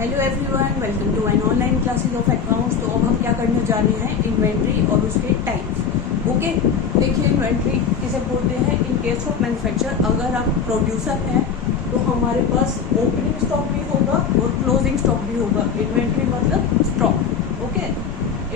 Hello everyone, welcome to an online classes of accounts. तो अब हम क्या करने जा रहे हैं, इन्वेंट्री और उसके टाइप्स। ओके, देखिए इन्वेंट्री किसे बोलते हैं। इन केस ऑफ मैन्युफैक्चर, अगर आप प्रोड्यूसर हैं तो हमारे पास ओपनिंग स्टॉक भी होगा और क्लोजिंग स्टॉक भी होगा। इन्वेंट्री मतलब स्टॉक। ओके,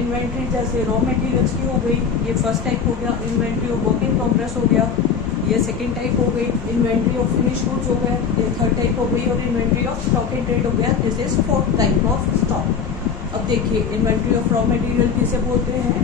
इन्वेंट्री जैसे रॉ मटेरियल्स की हो गई, ये फर्स्ट टाइप हो गया। Inventory of work in progress हो गया, ये सेकेंड टाइप हो गई। इन्वेंट्री ऑफ फिनिश गुड्स हो गया, ये थर्ड टाइप हो गई। और inventory of stock in trade हो गया, this is fourth type of stock. अब देखिए इन्वेंट्री ऑफ रॉ मटेरियल किसे बोलते हैं।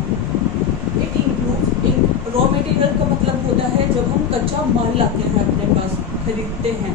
It includes in raw material का मतलब होता है जब हम कच्चा माल लाते हैं अपने पास, खरीदते हैं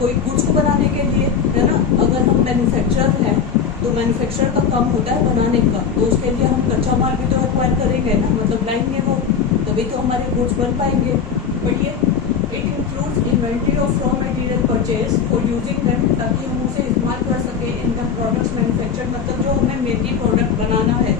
कोई गुड्स को बनाने के लिए, है ना। अगर हम मैन्युफैक्चरर हैं तो मैन्युफैक्चरर का काम होता है बनाने का, तो उसके लिए हम कच्चा माल भी तो एक्वायर करेंगे ना, मतलब लाएंगे वो, तभी तो हमारे गुड्स बन पाएंगे। बट ये it includes inventory of raw material purchase for using them, ताकि हम उसे इस्तेमाल कर सके इन द प्रोडक्ट्स मैन्युफैक्चर। मतलब जो हमें मेनली प्रोडक्ट बनाना है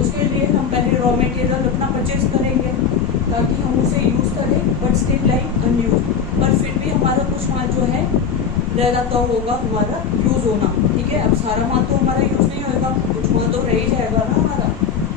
उसके लिए हम पहले रॉ मटेरियल अपना परचेज करेंगे ताकि हम उसे यूज़ करें, बट स्टिल लाइक अनयूज। पर फिर भी हमारा कुछ माल जो है रह जाता होगा हमारा यूज़ होना, ठीक है। अब सारा माल तो हमारा यूज़ नहीं होगा, कुछ माल तो रह ही जाएगा ना हमारा।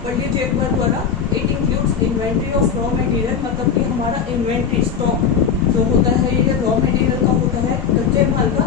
पर ये चेक कर द्वारा it includes inventory of raw material, मतलब कि हमारा इन्वेंट्री स्टॉक जो होता है ये रॉ मटेरियल का होता है, कच्चे माल का,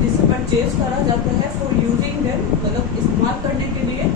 जिसे परचेज करा जाता है फॉर यूजिंग देम, मतलब इस्तेमाल करने के लिए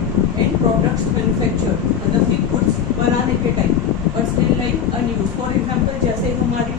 इन प्रोडक्ट्स मैन्युफैक्चर, मतलब कि गुड्स बनाने के टाइम, और still like unused. For example जैसे हमारी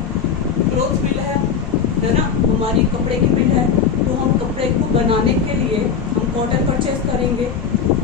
क्लोथ मिल है ना, हमारी कपड़े की मिल है, तो हम कपड़े को बनाने के लिए हम कॉटन परचेज करेंगे,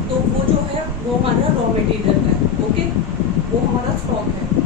तो वो जो है वो हमारा रॉ मटेरियल है। ओके, वो हमारा स्टॉक है।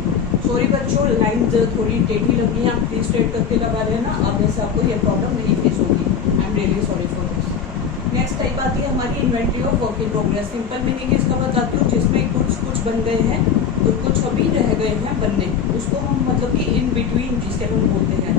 सॉरी बच्चों, लाइन थोड़ी टेढ़ी लगी है, आप प्लीज स्ट्रेट करके लगा लेना, अब ऐसे आपको ये प्रॉब्लम नहीं फेस होगी। I am really sorry for this. Next type आती है हमारी inventory of work in progress. Simple meaning इसका बताती हूँ, जिसमें कुछ बन गए हैं और कुछ अभी रह गए हैं बनने, उसको हम मतलब कि इन बिटवीन जिसे हम बोलते हैं,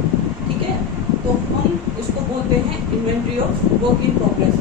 ठीक है। तो हम इसको बोलते हैं inventory of work in progress.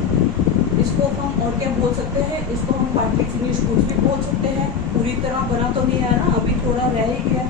इसको हम और क्या बोल सकते हैं, इसको हम पार्टली फिनिश गुड्स भी बोल सकते हैं। पूरी तरह बना तो नहीं है ना, अभी थोड़ा रह ही गया।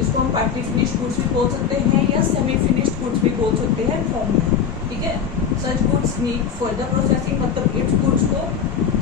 इसको हम पार्टली फिनिश गुड्स भी बोल सकते हैं या सेमी फिनिश्ड गुड्स भी बोल सकते हैं फॉर्म में, ठीक है। सच गुड्स नीड फर्दर प्रोसेसिंग, मतलब इट्स गुड्स को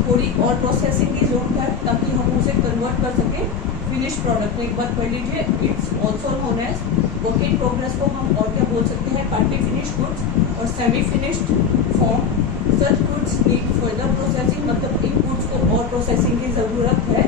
थोड़ी और प्रोसेसिंग की जरूरत है ताकि हम उसे कन्वर्ट कर सकें फिनिश प्रोडक्ट में। एक बार पढ़ लीजिए, it's also known as work in progress को हम और क्या बोल सकते हैं, पार्टली फिनिश गुड्स और semi finished form. Such goods need further processing, मतलब इन गुड्स को और प्रोसेसिंग की ज़रूरत है।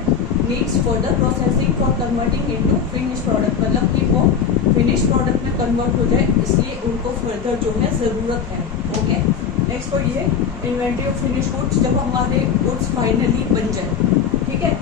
Needs further processing for converting into finish product, मतलब कि वो फिनिश प्रोडक्ट में कन्वर्ट हो जाए, इसलिए उनको फर्दर जो है ज़रूरत है। ओके, नेक्स्ट पढ़िए इन्वेंट्री ऑफ फिनिश गुड्स, जब हमारे गुड्स फाइनली बन जाए, ठीक है।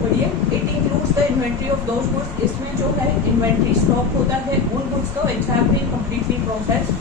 पढ़िए it includes the inventory of those goods, इसमें जो है इन्वेंट्री स्टॉक होता है उन गुड्स का which have been completely process,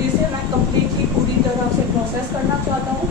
जिसे मैं कंप्लीटली पूरी तरह से प्रोसेस करना चाहता हूँ,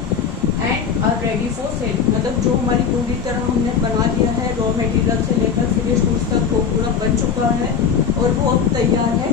and are ready for sale, मतलब जो हमारी पूरी तरह हमने बना लिया है रॉ मटेरियल से लेकर फिनिश गुड्स तक, वो पूरा बन चुका है और वो अब तैयार है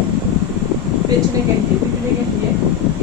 बेचने के लिए, बिकने के लिए।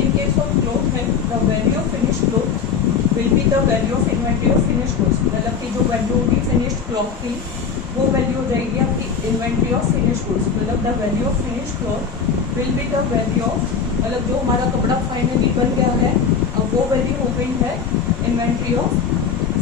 इन केस ऑफ क्लोथ है the value of finish cloth will be the value of inventory of finish goods, मतलब कि जो वैल्यू होगी फिनिश्ड क्लॉथ की वो वैल्यू हो जाएगी आपकी इन्वेंट्री ऑफ फिनिश गुड्स, मतलब the value of finish cloth will be the value of, मतलब जो हमारा कपड़ा फाइनली बन गया है अब वो वैल्यू हो गई है इन्वेंट्री ऑफ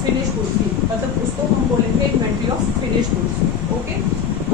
फिनिश गुड्स की, मतलब उसको हम बोलेंगे inventory of finish goods. Okay,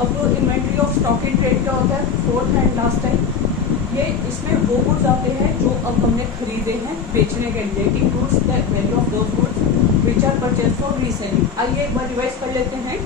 अब तो inventory of stock in trade क्या होता है, फोर्थ एंड लास्ट टाइम, ये इसमें वो गुड्स आते हैं जो अब हमने खरीदे हैं बेचने के लिए। It includes the value of those goods which are purchase for reselling. आइए एक बार रिवाइज कर लेते हैं।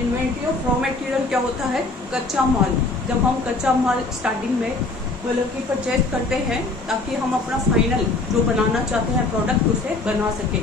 इन्वेंट्री ऑफ रॉ मटेरियल क्या होता है, कच्चा माल। जब हम कच्चा माल स्टार्टिंग में मतलब कि परचेज करते हैं ताकि हम अपना फाइनल जो बनाना चाहते हैं प्रोडक्ट उसे बना सकें।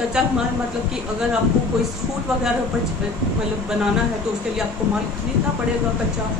कच्चा माल मतलब कि अगर आपको कोई सूट वगैरह मतलब बनाना है तो उसके लिए आपको माल खरीदना पड़ेगा कच्चा,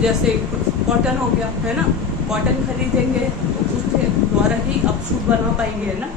जैसे कॉटन हो गया, है ना। कॉटन खरीदेंगे तो उसके द्वारा ही आप सूट बना पाएंगे, है ना,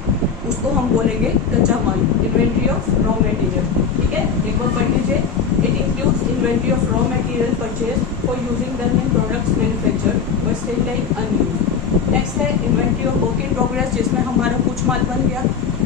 उसको हम बोलेंगे कच्चा माल, इन्वेंट्री ऑफ रॉ मटेरियल, ठीक है। एक बार पढ़ लीजिए, it includes inventory of raw material purchase for using them in products manufacture but still like unused. Next है inventory of work in progress, जिसमें हमारा कुछ माल बन गया,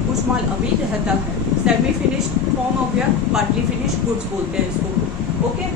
कुछ माल अभी रहता है। सेमी फिनिश्ड फॉर्म हो गया, पार्टली फिनिश्ड गुड्स बोलते हैं इसको। ओके,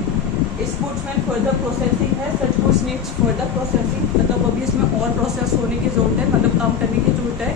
इस गुड्स में फर्दर प्रोसेसिंग है, such goods needs further processing, मतलब अभी इसमें और प्रोसेस होने की जरूरत है, मतलब काम करने की जरूरत है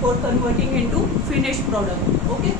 for converting into finished product. Okay,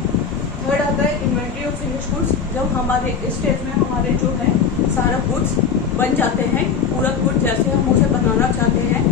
third आता है इन्वेंट्री ऑफ फिनिश गुड्स। जब हमारे इस स्टेज में हमारे जो है सारा गुड्स बन जाते हैं, पूरा गुड जैसे हम उसे बनाना चाहते हैं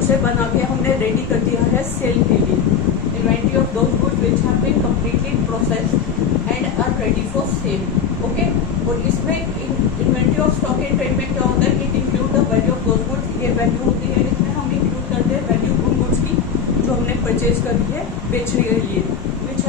उसे बना के हमने रेडी कर दिया है सेल के लिए। Inventory of those goods which have been completely processed and are ready for sale. Okay, और इसमें inventory of stock and trade में क्या होता है, it include the value of those goods. ये वैल्यू होती है, इसमें हम इंक्लूड करते हैं वैल्यू उन गुड्स की जो हमने परचेज करी है बेचने के लिए, which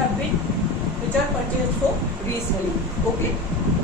are purchase for reselling. Okay,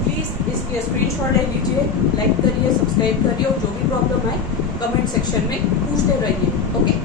please इसकी स्क्रीनशॉट ले लीजिए, लाइक करिए, सब्सक्राइब करिए और जो भी प्रॉब्लम है कमेंट सेक्शन में पूछते रहिए। ओके।